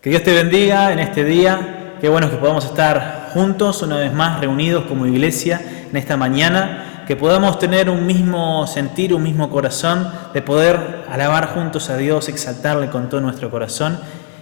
Que Dios te bendiga en este día. Qué bueno que podamos estar juntos una vez más reunidos como iglesia en esta mañana. Que podamos tener un mismo sentir, un mismo corazón de poder alabar juntos a Dios, exaltarle con todo nuestro corazón.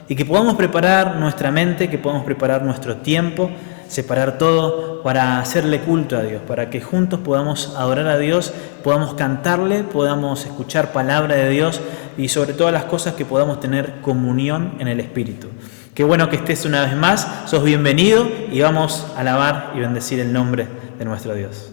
Y que podamos preparar nuestra mente, que podamos preparar nuestro tiempo, separar todo para hacerle culto a Dios, para que juntos podamos adorar a Dios, podamos cantarle, podamos escuchar palabra de Dios y sobre todas las cosas que podamos tener comunión en el Espíritu. Qué bueno que estés una vez más, sos bienvenido y vamos a alabar y bendecir el nombre de nuestro Dios.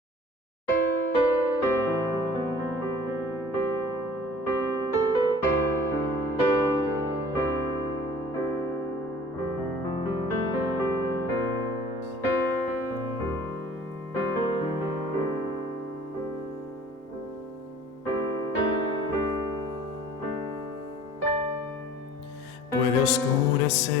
Puede oscurecer,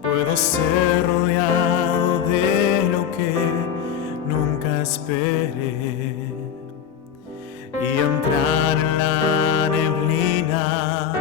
puedo ser rodeado de lo que nunca esperé y entrar en la neblina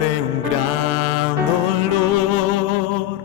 de un gran dolor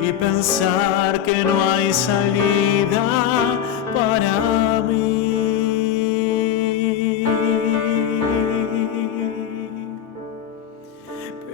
y pensar que no hay salida para mí.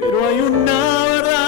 Pero hay una verdad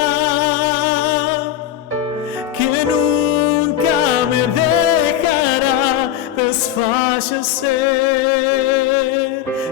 que nunca me dejará desfallecer,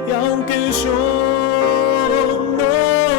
y aunque yo no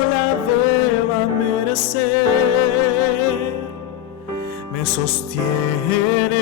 la deba merecer, me sostiene.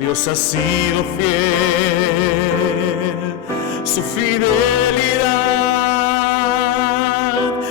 Dios Dios ha sido fiel, su fidelidad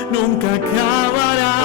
nunca acabará,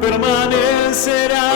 permanecerá,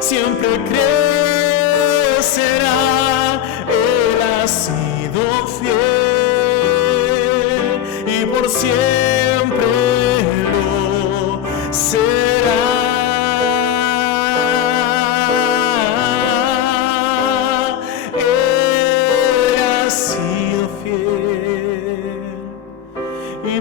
siempre crecerá. Él ha sido fiel y por siempre lo será.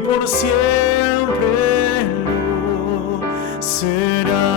Por siempre lo será.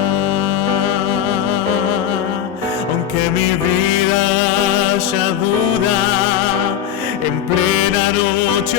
Aunque mi vida haya duda, en plena noche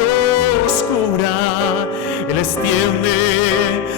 oscura, Él extiende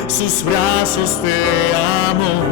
sus brazos de amor.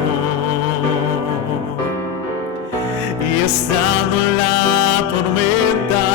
Y estando en la tormenta,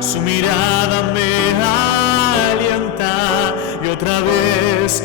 su mirada me y otra vez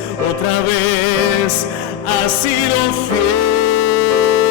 ha sido fiel,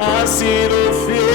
ha sido fiel.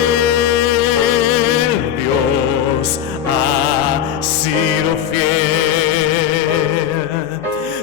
Dios ha sido fiel,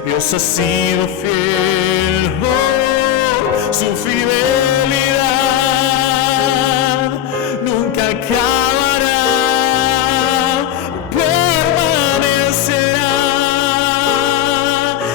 Dios ha sido fiel. Oh, su fidelidad nunca acabará.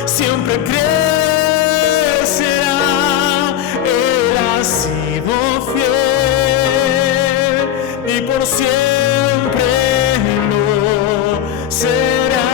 Siempre crecerá. Él ha sido fiel y por siempre lo será.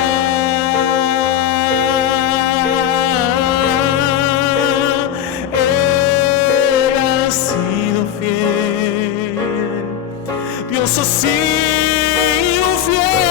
Él ha sido fiel. Dios ha sido fiel.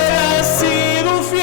Él ha sido fiel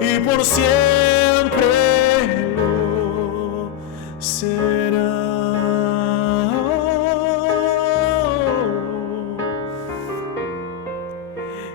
y por siempre lo será.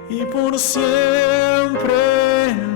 Y por siempre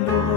lo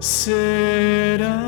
será.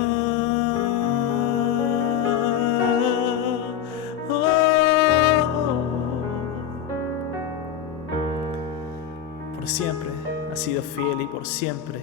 Por siempre has sido fiel y por siempre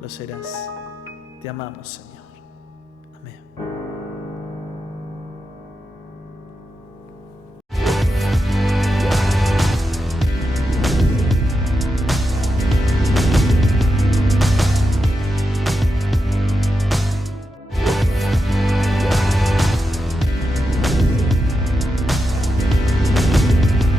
lo serás. Te amamos, Señor. Amén.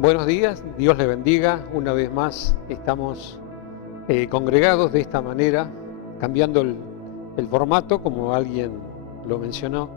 Buenos días, Dios le bendiga. Una vez más estamos congregados de esta manera, cambiando el formato, como alguien lo mencionó.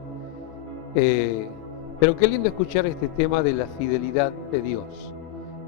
Pero qué lindo escuchar este tema de la fidelidad de Dios.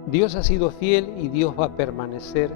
Dios ha sido fiel y Dios va a permanecer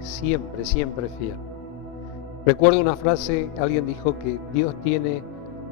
siempre, siempre fiel. Recuerdo una frase, alguien dijo que Dios tiene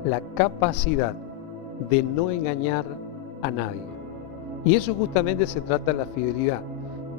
la capacidad de no engañar a nadie. Y eso justamente se trata de la fidelidad.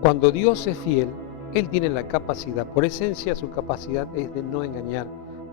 Cuando Dios es fiel, Él tiene la capacidad, por esencia su capacidad es de no engañar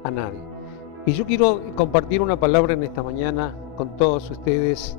a nadie. Y yo quiero compartir una palabra en esta mañana con todos ustedes,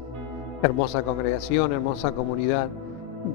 hermosa congregación, hermosa comunidad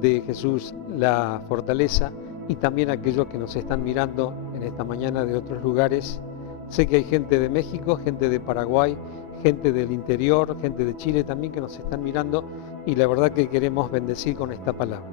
de Jesús, la Fortaleza, y también aquellos que nos están mirando en esta mañana de otros lugares. Sé que hay gente de México, gente de Paraguay, gente del interior, gente de Chile también que nos están mirando, y la verdad que queremos bendecir con esta palabra.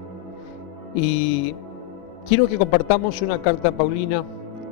Y quiero que compartamos una carta paulina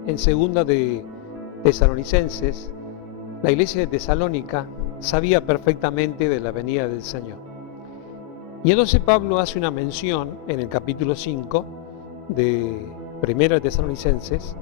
en segunda de Tesalonicenses. La iglesia de Tesalónica sabía perfectamente de la venida del Señor. Y entonces Pablo hace una mención en el capítulo 5 de Primera de Tesalonicenses,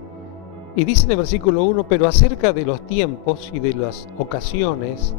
y dice en el versículo 1, pero acerca de los tiempos y de las ocasiones,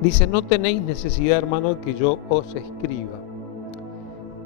dice, no tenéis necesidad, hermano, que yo os escriba.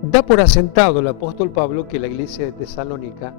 Da por asentado el apóstol Pablo que la iglesia de Tesalónica,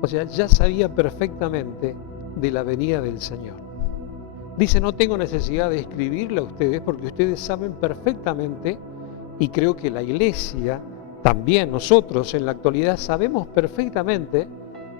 o sea, ya sabía perfectamente de la venida del Señor. Dice, no tengo necesidad de escribirle a ustedes porque ustedes saben perfectamente, y creo que la iglesia, también nosotros en la actualidad sabemos perfectamente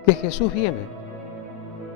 que Jesús viene.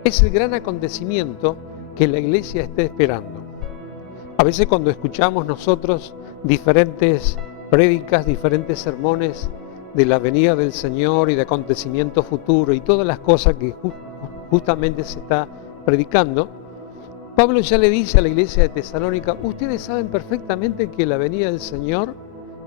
Es el gran acontecimiento que la iglesia está esperando. A veces cuando escuchamos nosotros diferentes prédicas, diferentes sermones de la venida del Señor y de acontecimiento futuro y todas las cosas que justamente se está predicando, Pablo ya le dice a la iglesia de Tesalónica, ustedes saben perfectamente que la venida del Señor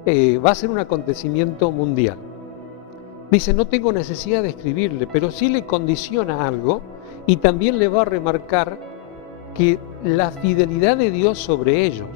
va a ser un acontecimiento mundial. Dice, no tengo necesidad de escribirle, pero sí le condiciona algo y también le va a remarcar que la fidelidad de Dios sobre ellos.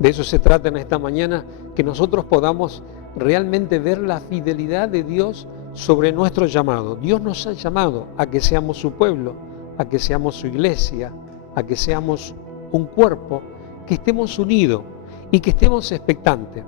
De eso se trata en esta mañana, que nosotros podamos realmente ver la fidelidad de Dios sobre nuestro llamado. Dios nos ha llamado a que seamos su pueblo, a que seamos su iglesia, a que seamos un cuerpo, que estemos unidos y que estemos expectantes.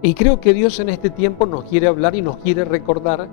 Y creo que Dios en este tiempo nos quiere hablar y nos quiere recordar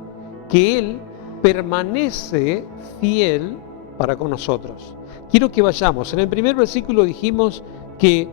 que Él permanece fiel para con nosotros. Quiero que vayamos. En el primer versículo dijimos que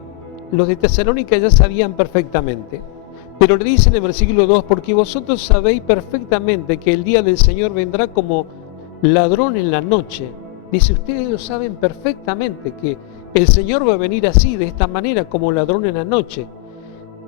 los de Tesalónica ya sabían perfectamente. Pero le dice en el versículo 2, porque vosotros sabéis perfectamente que el día del Señor vendrá como ladrón en la noche. Dice, ustedes lo saben perfectamente que el Señor va a venir así, de esta manera, como ladrón en la noche.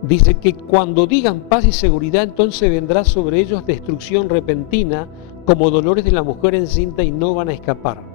Dice que cuando digan paz y seguridad, entonces vendrá sobre ellos destrucción repentina, como dolores de la mujer encinta, y no van a escapar.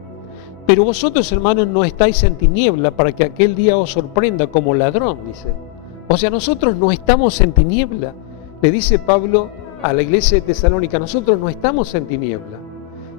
Pero vosotros, hermanos, no estáis en tiniebla para que aquel día os sorprenda como ladrón, dice. O sea, nosotros no estamos en tiniebla. Le dice Pablo a la iglesia de Tesalónica, nosotros no estamos en tiniebla.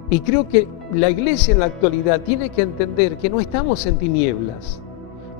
Y creo que la iglesia en la actualidad tiene que entender que no estamos en tinieblas.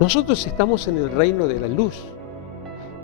Nosotros estamos en el reino de la luz.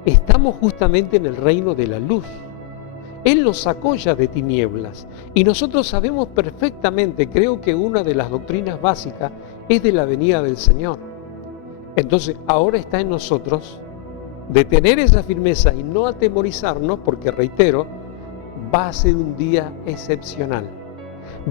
Estamos justamente en el reino de la luz. Él nos sacó ya de tinieblas y nosotros sabemos perfectamente, creo que una de las doctrinas básicas es de la venida del Señor. Entonces ahora está en nosotros de tener esa firmeza y no atemorizarnos, porque reitero, va a ser un día excepcional.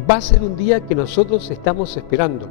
Va a ser un día que nosotros estamos esperando.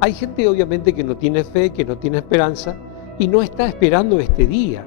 Hay gente obviamente que no tiene fe, que no tiene esperanza y no está esperando este día.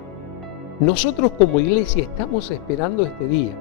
Nosotros como iglesia estamos esperando este día,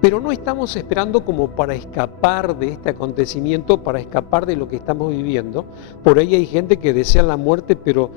pero no estamos esperando como para escapar de este acontecimiento, para escapar de lo que estamos viviendo. Por ahí hay gente que desea la muerte, pero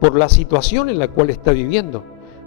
por la situación en la cual está viviendo.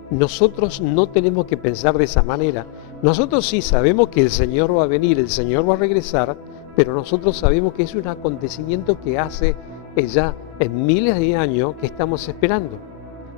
Nosotros no tenemos que pensar de esa manera. Nosotros sí sabemos que el Señor va a venir, el Señor va a regresar, pero nosotros sabemos que es un acontecimiento que hace ya en miles de años que estamos esperando,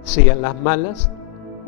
sean las malas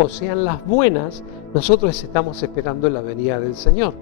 o sean las buenas, nosotros estamos esperando la venida del Señor.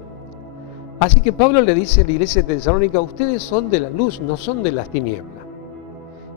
Así que Pablo le dice a la iglesia de Tesalónica, ustedes son de la luz, no son de las tinieblas.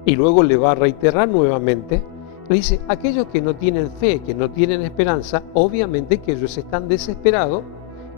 Y luego le va a reiterar nuevamente Le dice, aquellos que no tienen fe, que no tienen esperanza, obviamente que ellos están desesperados,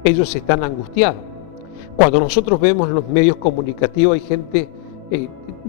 ellos están angustiados. Cuando nosotros vemos los medios comunicativos, hay gente,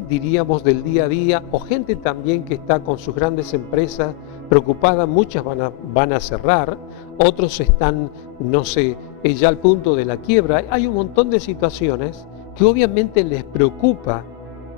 diríamos, del día a día, o gente también que está con sus grandes empresas preocupada, muchas van a cerrar, otros están, no sé, ya al punto de la quiebra. Hay un montón de situaciones que obviamente les preocupa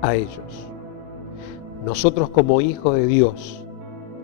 a ellos. Nosotros como hijos de Dios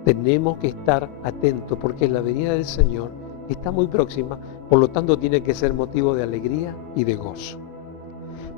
tenemos que estar atentos porque la venida del Señor está muy próxima, por lo tanto tiene que ser motivo de alegría y de gozo.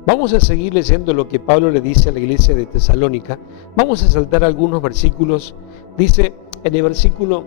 Vamos a seguir leyendo lo que Pablo le dice a la iglesia de Tesalónica. Vamos a saltar algunos versículos. Dice en el versículo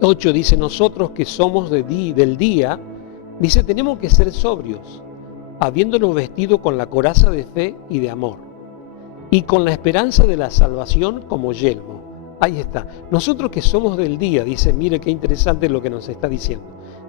8, dice, nosotros que somos del día, dice, tenemos que ser sobrios, habiéndonos vestido con la coraza de fe y de amor, y con la esperanza de la salvación como yelmo. Ahí está. Nosotros que somos del día, dice, mire qué interesante lo que nos está diciendo.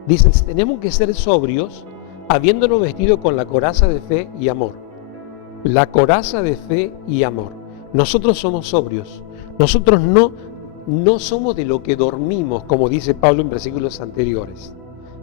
Dice, tenemos que ser sobrios, habiéndonos vestido con la coraza de fe y amor. La coraza de fe y amor. Nosotros somos sobrios. Nosotros no somos de lo que dormimos, como dice Pablo en versículos anteriores.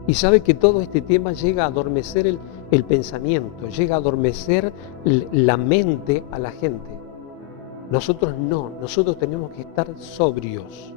Y sabe que todo este tema llega a adormecer el pensamiento, llega a adormecer la mente a la gente. Nosotros no, nosotros tenemos que estar sobrios.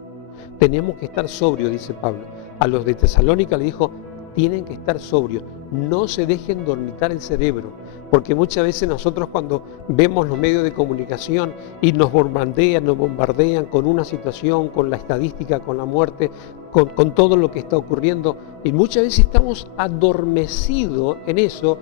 Tenemos que estar sobrios, dice Pablo. A los de Tesalónica le dijo, tienen que estar sobrios. No se dejen dormitar el cerebro, porque muchas veces nosotros cuando vemos los medios de comunicación y nos bombardean con una situación, con la estadística, con la muerte, con todo lo que está ocurriendo, y muchas veces estamos adormecidos en eso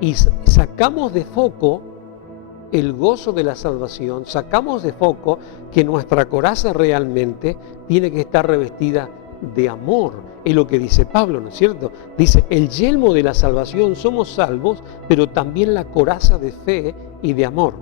y sacamos de foco el gozo de la salvación, sacamos de foco que nuestra coraza realmente tiene que estar revestida de amor. Es lo que dice Pablo, ¿no es cierto? Dice, el yelmo de la salvación, somos salvos, pero también la coraza de fe y de amor.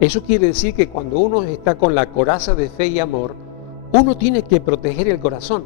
Eso quiere decir que cuando uno está con la coraza de fe y amor, uno tiene que proteger el corazón.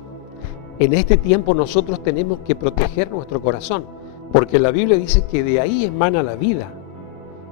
En este tiempo nosotros tenemos que proteger nuestro corazón, porque la Biblia dice que de ahí emana la vida.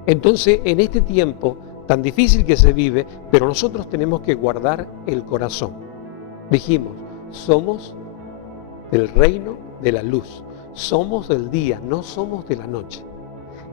Entonces, en este tiempo tan difícil que se vive, pero nosotros tenemos que guardar el corazón. Dijimos, somos del reino de la luz, somos del día, no somos de la noche.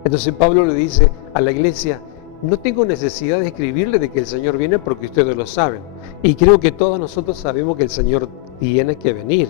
Entonces Pablo le dice a la iglesia, no tengo necesidad de escribirle de que el Señor viene porque ustedes lo saben. Y creo que todos nosotros sabemos que el Señor tiene que venir,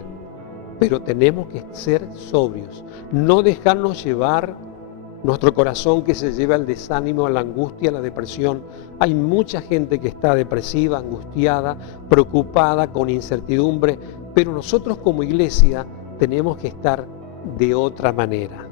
pero tenemos que ser sobrios, no dejarnos llevar nuestro corazón que se lleva al desánimo, a la angustia, a la depresión. Hay mucha gente que está depresiva, angustiada, preocupada, con incertidumbre, pero nosotros como iglesia tenemos que estar de otra manera.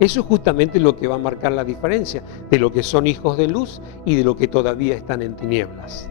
Eso es justamente lo que va a marcar la diferencia de lo que son hijos de luz y de lo que todavía están en tinieblas.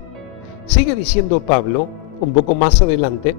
Sigue diciendo Pablo, un poco más adelante,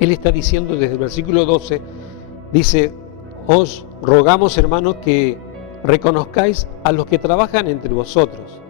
él está diciendo desde el versículo 12, dice, os rogamos, hermanos, que reconozcáis a los que trabajan entre vosotros,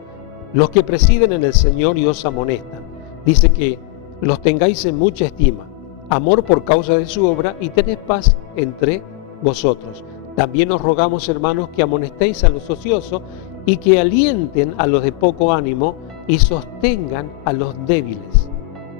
los que presiden en el Señor y os amonestan. Dice que los tengáis en mucha estima, amor por causa de su obra y tened paz entre vosotros. También os rogamos, hermanos, que amonestéis a los ociosos y que alienten a los de poco ánimo y sostengan a los débiles.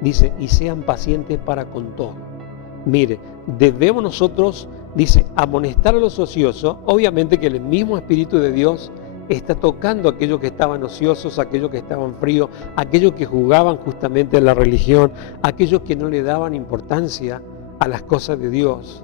Dice, y sean pacientes para con todo. Mire, debemos nosotros, dice, amonestar a los ociosos. Obviamente que el mismo Espíritu de Dios está tocando a aquellos que estaban ociosos, a aquellos que estaban fríos, a aquellos que jugaban justamente a la religión, a aquellos que no le daban importancia a las cosas de Dios.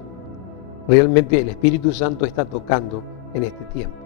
Realmente el Espíritu Santo está tocando en este tiempo.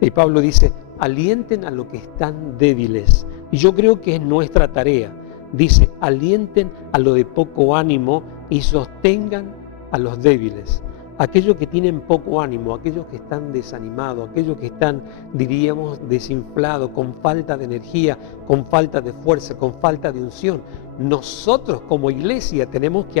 Y Pablo dice, alienten a los que están débiles. Y yo creo que es nuestra tarea. Dice, alienten a los de poco ánimo y sostengan a los débiles. Aquellos que tienen poco ánimo, aquellos que están desanimados, aquellos que están, diríamos, desinflados, con falta de energía, con falta de fuerza, con falta de unción. Nosotros como iglesia tenemos que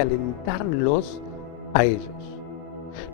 alentarlos a ellos.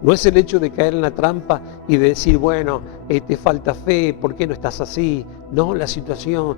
No es el hecho de caer en la trampa y de decir, bueno, te falta fe, ¿por qué no estás así? No, la situación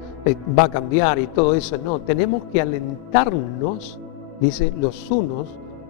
va a cambiar y todo eso. No, tenemos que alentarnos, dice, los unos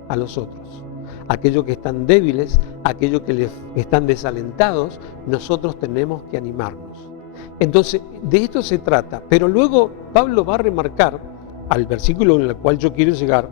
a los otros. Aquellos que están débiles, aquellos que están desalentados, nosotros tenemos que animarnos. Entonces, de esto se trata. Pero luego Pablo va a remarcar, al versículo en el cual yo quiero llegar,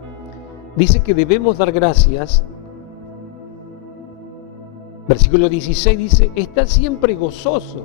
dice que debemos dar gracias. Versículo 16 dice, está siempre gozoso.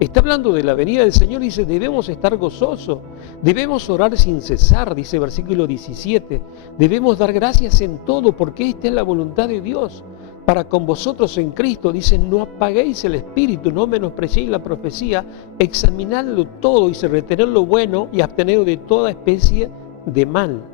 Está hablando de la venida del Señor, dice, debemos estar gozosos. Debemos orar sin cesar, dice versículo 17. Debemos dar gracias en todo, porque esta es la voluntad de Dios para con vosotros en Cristo. Dice, no apaguéis el espíritu, no menospreciéis la profecía, examinadlo todo, dice, retener lo bueno y absteneros de toda especie de mal.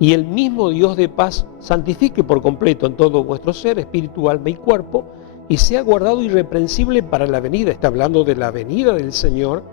Y el mismo Dios de paz santifique por completo en todo vuestro ser, espíritu, alma y cuerpo, y sea guardado irreprensible para la venida. Está hablando de la venida del Señor,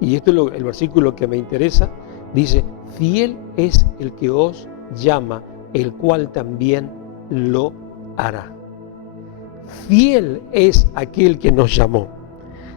y esto es el versículo que me interesa. Dice, fiel es el que os llama, el cual también lo hará. Fiel es aquel que nos llamó.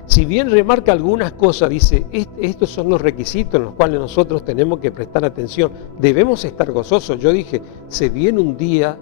Si bien remarca algunas cosas, dice, estos son los requisitos en los cuales nosotros tenemos que prestar atención. Debemos estar gozosos. Yo dije, se viene un día,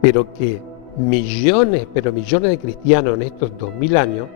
pero que millones de cristianos en estos 2000 años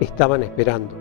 estaban esperando.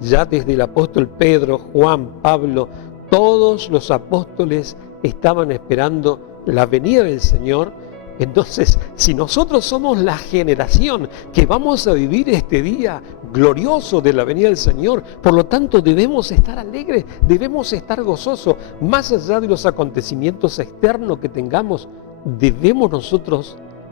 Ya desde el apóstol Pedro, Juan, Pablo, todos los apóstoles estaban esperando la venida del Señor. Entonces, si nosotros somos la generación que vamos a vivir este día glorioso de la venida del Señor, por lo tanto debemos estar alegres, debemos estar gozosos. Más allá de los acontecimientos externos que tengamos, debemos nosotros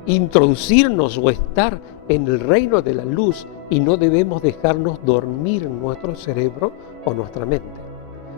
introducirnos o estar en el reino de la luz y no debemos dejarnos dormir nuestro cerebro o nuestra mente.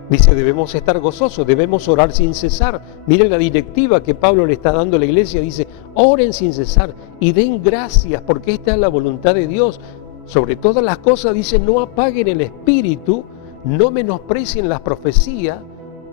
Dice, debemos estar gozosos, debemos orar sin cesar. Miren la directiva que Pablo le está dando a la iglesia, dice, oren sin cesar y den gracias porque esta es la voluntad de Dios. Sobre todas las cosas, dice, no apaguen el espíritu, no menosprecien las profecías.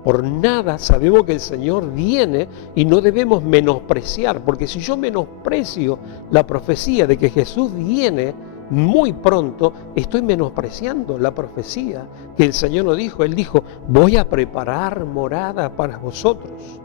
Por nada sabemos que el Señor viene y no debemos menospreciar, porque si yo menosprecio la profecía de que Jesús viene muy pronto, estoy menospreciando la profecía que el Señor nos dijo. Él dijo, voy a preparar morada para vosotros.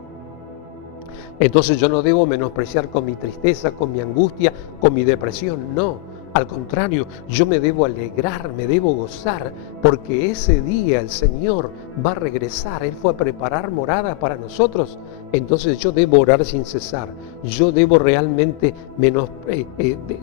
Entonces yo no debo menospreciar con mi tristeza, con mi angustia, con mi depresión, no. Al contrario, yo me debo alegrar, me debo gozar, porque ese día el Señor va a regresar. Él fue a preparar morada para nosotros. Entonces yo debo orar sin cesar. Yo debo realmente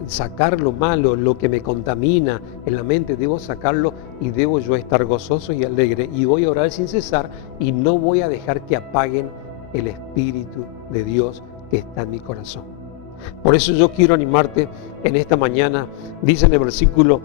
sacar lo malo, lo que me contamina en la mente. Debo sacarlo y debo yo estar gozoso y alegre. Y voy a orar sin cesar y no voy a dejar que apaguen el Espíritu de Dios que está en mi corazón. Por eso yo quiero animarte en esta mañana. Dice en el versículo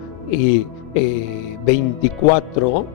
24,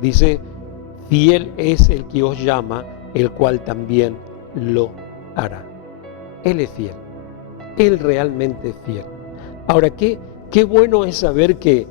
dice, fiel es el que os llama, el cual también lo hará. Él es fiel, Él realmente es fiel. Ahora, qué bueno es saber que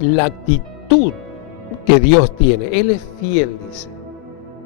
la actitud que Dios tiene, Él es fiel, dice,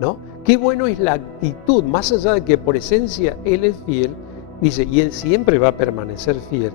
¿no? Qué bueno es la actitud, más allá de que por esencia Él es fiel, dice, y Él siempre va a permanecer fiel.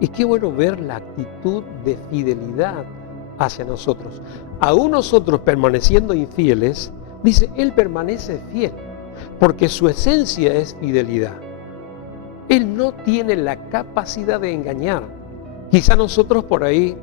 Y qué bueno ver la actitud de fidelidad hacia nosotros. Aún nosotros permaneciendo infieles, dice, Él permanece fiel, porque su esencia es fidelidad. Él no tiene la capacidad de engañar. Quizá nosotros por ahí,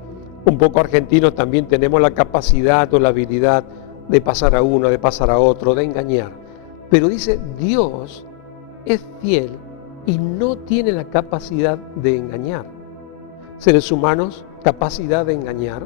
un poco argentinos, también tenemos la capacidad o la habilidad de pasar a uno, de pasar a otro, de engañar. Pero dice, Dios es fiel y no tiene la capacidad de engañar. Seres humanos, capacidad de engañar,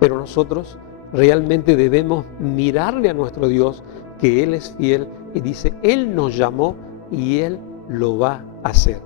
pero nosotros realmente debemos mirarle a nuestro Dios, que Él es fiel y dice, Él nos llamó y Él lo va a hacer.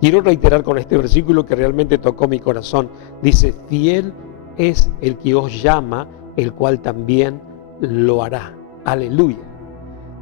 Quiero reiterar con este versículo que realmente tocó mi corazón. Dice, fiel es el que os llama, el cual también lo hará. Aleluya.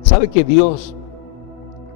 ¿Sabe que Dios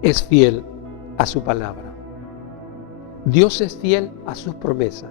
es fiel a su palabra? Dios es fiel a sus promesas.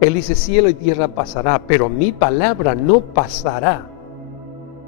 Él dice, cielo y tierra pasará, pero mi palabra no pasará.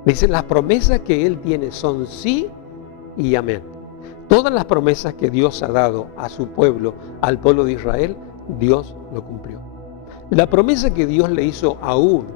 Dice, las promesas que Él tiene son sí y amén. Todas las promesas que Dios ha dado a su pueblo, al pueblo de Israel, Dios lo cumplió. La promesa que Dios le hizo aún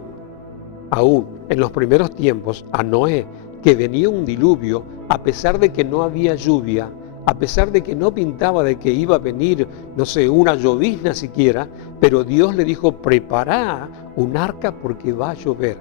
en los primeros tiempos a Noé, que venía un diluvio, a pesar de que no había lluvia, a pesar de que no pintaba de que iba a venir, no sé, una llovizna siquiera, pero Dios le dijo, prepara un arca porque va a llover.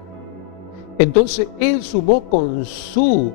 Entonces él sumó con su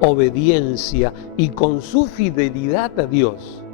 obediencia y con su fidelidad a Dios.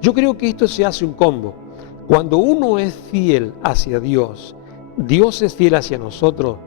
Yo creo que esto se hace un combo. Cuando uno es fiel hacia Dios, Dios es fiel hacia nosotros,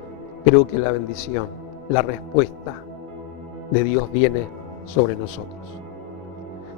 creo que la bendición, la respuesta de Dios viene sobre nosotros.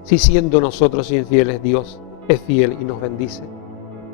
Si siendo nosotros infieles, Dios es fiel y nos bendice,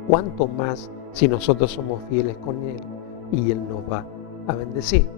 ¿cuánto más si nosotros somos fieles con Él y Él nos va a bendecir?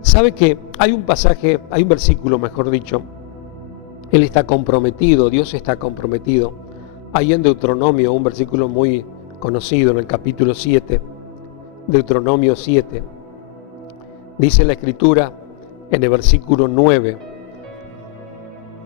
¿Sabe que hay un pasaje, hay un versículo, mejor dicho, Él está comprometido, Dios está comprometido? Hay en Deuteronomio un versículo muy conocido en el capítulo 7, Deuteronomio 7, dice la Escritura en el versículo 9,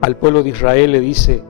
al pueblo de Israel le dice,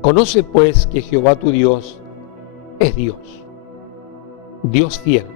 conoce pues que Jehová tu Dios es Dios, Dios fiel,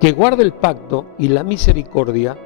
que guarda el pacto y la misericordia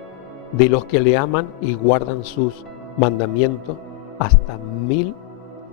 de los que le aman y guardan sus mandamientos hasta 1000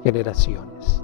generaciones.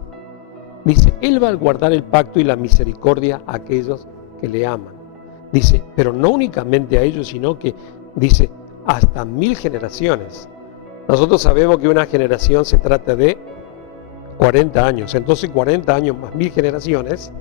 Dice, Él va a guardar el pacto y la misericordia a aquellos que le aman. Dice, pero no únicamente a ellos, sino que dice, hasta 1000 generaciones. Nosotros sabemos que una generación se trata de 40 años. Entonces 40 años más 1000 generaciones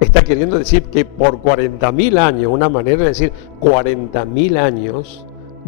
está queriendo decir que por 40.000 años, una manera de decir 40.000 años,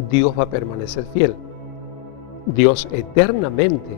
Dios va a permanecer fiel. Dios eternamente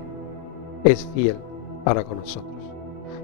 es fiel para con nosotros.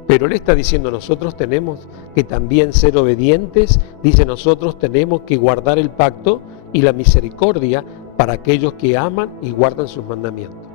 Pero Él está diciendo, nosotros tenemos que también ser obedientes. Dice, nosotros tenemos que guardar el pacto y la misericordia para aquellos que aman y guardan sus mandamientos.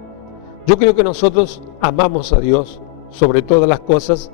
Yo creo que nosotros amamos a Dios sobre todas las cosas.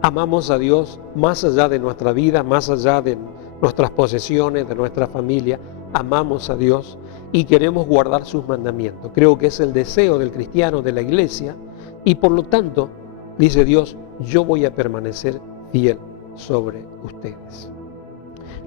Amamos a Dios más allá de nuestra vida, más allá de nuestras posesiones, de nuestra familia. Amamos a Dios y queremos guardar sus mandamientos. Creo que es el deseo del cristiano, de la iglesia, y por lo tanto, dice Dios, yo voy a permanecer fiel sobre ustedes.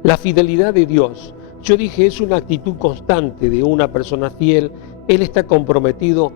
La fidelidad de Dios, yo dije, es una actitud constante de una persona fiel. Él está comprometido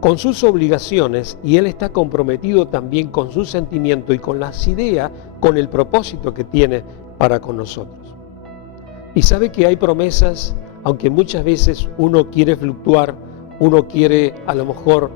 con sus obligaciones y Él está comprometido también con sus sentimientos y con las ideas, con el propósito que tiene para con nosotros. Y sabe que hay promesas, aunque muchas veces uno quiere fluctuar, uno quiere a lo mejor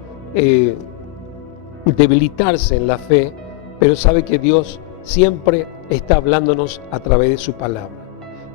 debilitarse en la fe, pero sabe que Dios siempre está hablándonos a través de su palabra.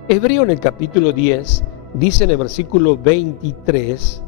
Hebreo en el capítulo 10, dice en el versículo 23,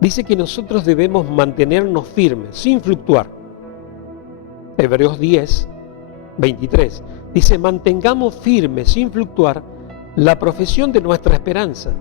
dice que nosotros debemos mantenernos firmes, sin fluctuar. Hebreos 10, 23, dice, mantengamos firmes, sin fluctuar, la profesión de nuestra esperanza,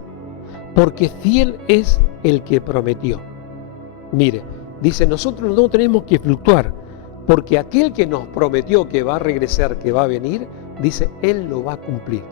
porque fiel es el que prometió. Mire, dice, nosotros no tenemos que fluctuar, porque aquel que nos prometió que va a regresar, que va a venir, dice, Él lo va a cumplir.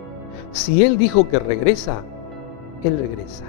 Si Él dijo que regresa, Él regresa.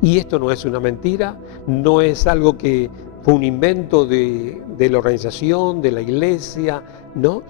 Y esto no es una mentira, no es algo que fue un invento de la organización, de la iglesia, no,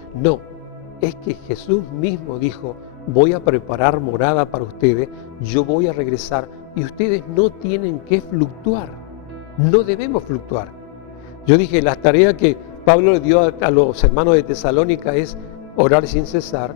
es que Jesús mismo dijo, voy a preparar morada para ustedes, yo voy a regresar y ustedes no tienen que fluctuar, no debemos fluctuar. Yo dije, la tarea que Pablo le dio a los hermanos de Tesalónica es orar sin cesar,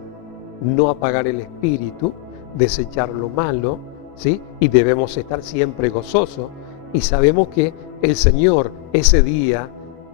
no apagar el espíritu, desechar lo malo, ¿sí? Y debemos estar siempre gozosos y sabemos que el Señor, ese día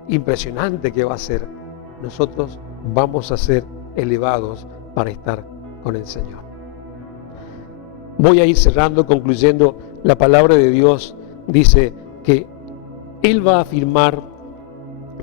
impresionante que va a ser, nosotros vamos a ser elevados para estar con el Señor. Voy a ir cerrando, concluyendo. La palabra de Dios dice que Él va a afirmar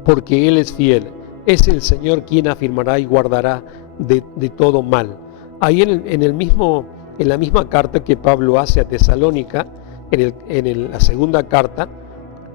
porque Él es fiel. Es el Señor quien afirmará y guardará de todo mal. Ahí en la misma carta que Pablo hace a Tesalónica, en la segunda carta,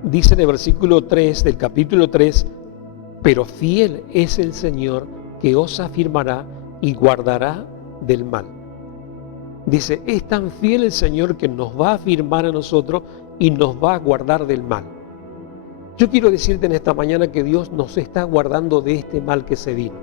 dice en el versículo 3 del capítulo 3, pero fiel es el Señor que os afirmará y guardará del mal. Dice, es tan fiel el Señor que nos va a afirmar a nosotros y nos va a guardar del mal. Yo quiero decirte en esta mañana que Dios nos está guardando de este mal que se vino.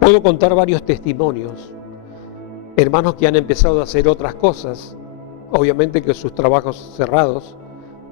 Puedo contar varios testimonios, hermanos que han empezado a hacer otras cosas, obviamente que sus trabajos cerrados,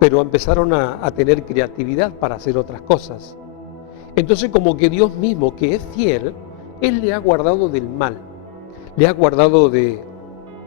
pero empezaron a tener creatividad para hacer otras cosas. Entonces como que Dios mismo, que es fiel, Él le ha guardado del mal, le ha guardado de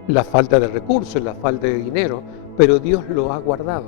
la falta de recursos, la falta de dinero, pero Dios lo ha guardado.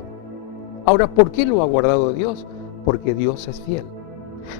Ahora, ¿por qué lo ha guardado Dios? Porque Dios es fiel.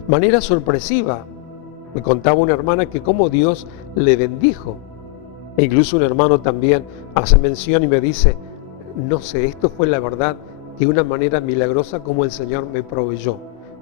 Manera sorpresiva, me contaba una hermana que cómo Dios le bendijo. E incluso un hermano también hace mención y me dice, no sé, esto fue la verdad, de una manera milagrosa como el Señor me proveyó.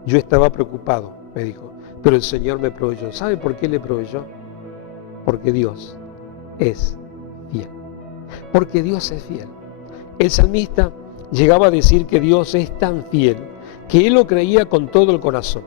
Yo estaba preocupado, me dijo, pero el Señor me proveyó. ¿Sabe por qué le proveyó? Porque Dios es fiel. Porque Dios es fiel. El salmista llegaba a decir que Dios es tan fiel que él lo creía con todo el corazón.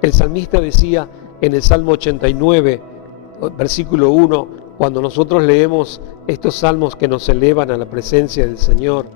El salmista decía en el Salmo 89, versículo 1, cuando nosotros leemos estos salmos que nos elevan a la presencia del Señor,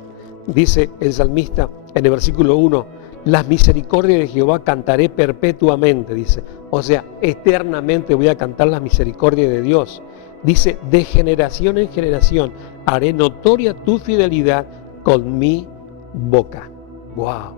dice el salmista en el versículo 1, las misericordias de Jehová cantaré perpetuamente, dice. O sea, eternamente voy a cantar las misericordias de Dios. Dice, de generación en generación haré notoria tu fidelidad con mi boca. ¡Wow!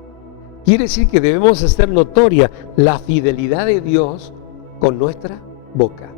Quiere decir que debemos hacer notoria la fidelidad de Dios con nuestra boca.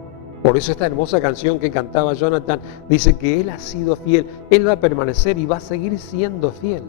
Por eso esta hermosa canción que cantaba Jonathan dice que Él ha sido fiel, Él va a permanecer y va a seguir siendo fiel.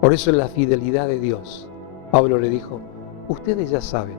Por eso es la fidelidad de Dios. Pablo le dijo, ustedes ya saben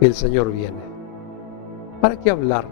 que el Señor viene. ¿Para qué hablar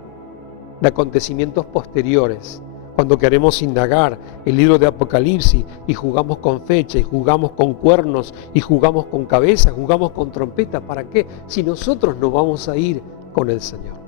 de acontecimientos posteriores cuando queremos indagar el libro de Apocalipsis y jugamos con fecha y jugamos con cuernos y jugamos con cabeza, jugamos con trompeta? ¿Para qué? Si nosotros no vamos a ir con el Señor.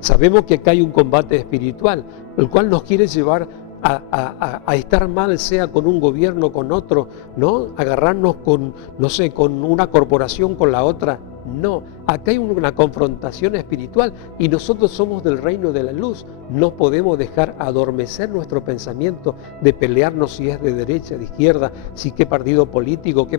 Sabemos que acá hay un combate espiritual, el cual nos quiere llevar a estar mal, sea con un gobierno, con otro, ¿no? Agarrarnos con, no sé, con una corporación, con la otra. No, acá hay una confrontación espiritual y nosotros somos del reino de la luz. No podemos dejar adormecer nuestro pensamiento de pelearnos si es de derecha, de izquierda, si qué partido político, qué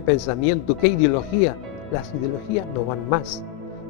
pensamiento, qué ideología. Las ideologías no van más.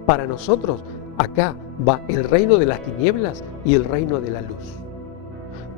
Para nosotros, acá va el reino de las tinieblas y el reino de la luz.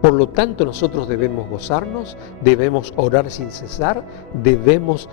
Por lo tanto, nosotros debemos gozarnos, debemos orar sin cesar, debemos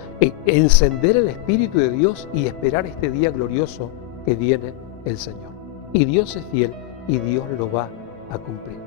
encender el Espíritu de Dios y esperar este día glorioso que viene el Señor. Y Dios es fiel y Dios lo va a cumplir.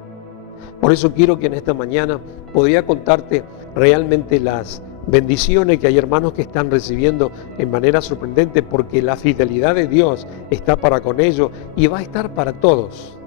Por eso quiero que en esta mañana podría contarte realmente las bendiciones que hay hermanos que están recibiendo en manera sorprendente, porque la fidelidad de Dios está para con ellos y va a estar para todos.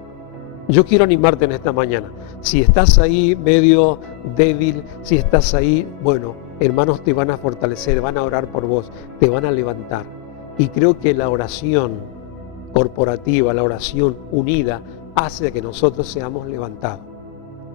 Yo quiero animarte en esta mañana. Si estás ahí medio débil, si estás ahí, bueno, hermanos te van a fortalecer, van a orar por vos, te van a levantar. Y creo que la oración corporativa, la oración unida, hace que nosotros seamos levantados.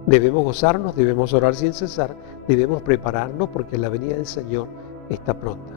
Debemos gozarnos, debemos orar sin cesar, debemos prepararnos porque la venida del Señor está pronta.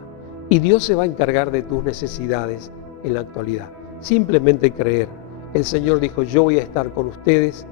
Y Dios se va a encargar de tus necesidades en la actualidad. Simplemente creer. El Señor dijo, yo voy a estar con ustedes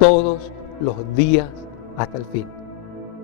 todos los días hasta el fin.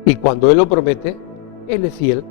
Y cuando Él lo promete, Él es fiel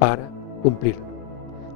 para cumplirlo.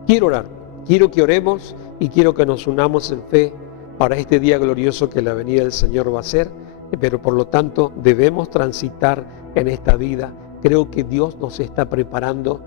Quiero orar, quiero que oremos y quiero que nos unamos en fe para este día glorioso que la venida del Señor va a ser, pero por lo tanto debemos transitar en esta vida. Creo que Dios nos está preparando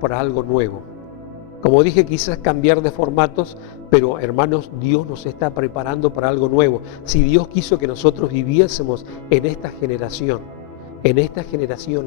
para algo nuevo. Como dije, quizás cambiar de formatos, pero hermanos, Dios nos está preparando para algo nuevo. Si Dios quiso que nosotros viviésemos en esta generación,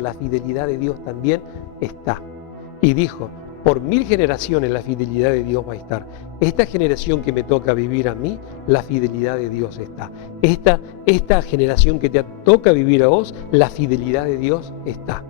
la fidelidad de Dios también está. Y dijo, por 1000 generaciones la fidelidad de Dios va a estar. Esta generación que me toca vivir a mí, la fidelidad de Dios está. Esta generación que te toca vivir a vos, la fidelidad de Dios está.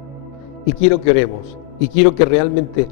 Y quiero que oremos, y quiero que realmente...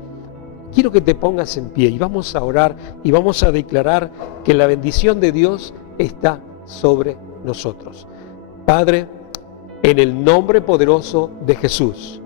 Quiero que te pongas en pie y vamos a orar y vamos a declarar que la bendición de Dios está sobre nosotros. Padre, en el nombre poderoso de Jesús,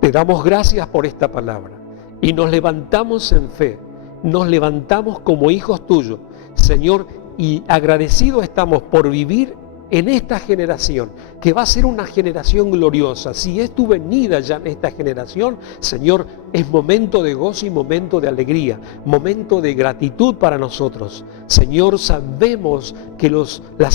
te damos gracias por esta palabra y nos levantamos en fe, nos levantamos como hijos tuyos, Señor, y agradecidos estamos por vivir en esta generación, que va a ser una generación gloriosa. Si es tu venida ya en esta generación, Señor, es momento de gozo y momento de alegría, momento de gratitud para nosotros. Señor, sabemos que las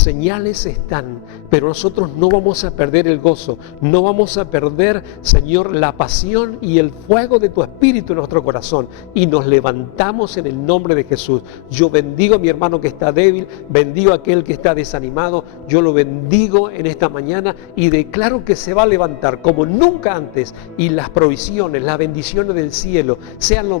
señales están, pero nosotros no vamos a perder el gozo, no vamos a perder, Señor, la pasión y el fuego de tu Espíritu en nuestro corazón, y nos levantamos en el nombre de Jesús. Yo bendigo a mi hermano que está débil, bendigo a aquel que está desanimado, yo lo bendigo en esta mañana y declaro que se va a levantar como nunca antes, y las provisiones, las bendiciones del cielo, sean lo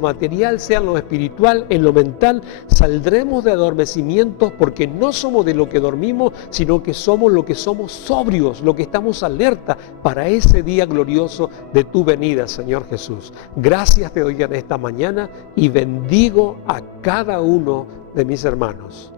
material, sean lo espiritual, en lo mental, saldremos de adormecimientos, porque no somos de lo que dormimos, sino que somos lo que somos sobrios, lo que estamos alerta para ese día glorioso de tu venida, Señor Jesús. Gracias te doy en esta mañana y bendigo a cada uno de mis hermanos.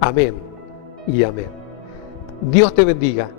Amén y amén. Dios te bendiga.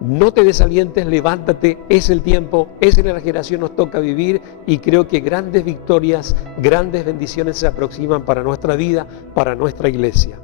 No te desalientes, levántate, es el tiempo, es la generación nos toca vivir, y creo que grandes victorias, grandes bendiciones se aproximan para nuestra vida, para nuestra iglesia.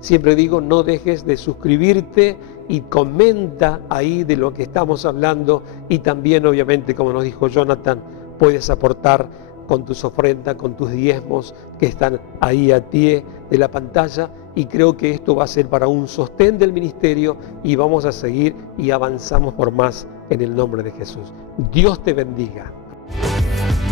Siempre digo, no dejes de suscribirte y comenta ahí de lo que estamos hablando, y también obviamente, como nos dijo Jonathan, puedes aportar con tus ofrendas, con tus diezmos que están ahí a pie de la pantalla, y creo que esto va a ser para un sostén del ministerio, y vamos a seguir y avanzamos por más en el nombre de Jesús. Dios te bendiga.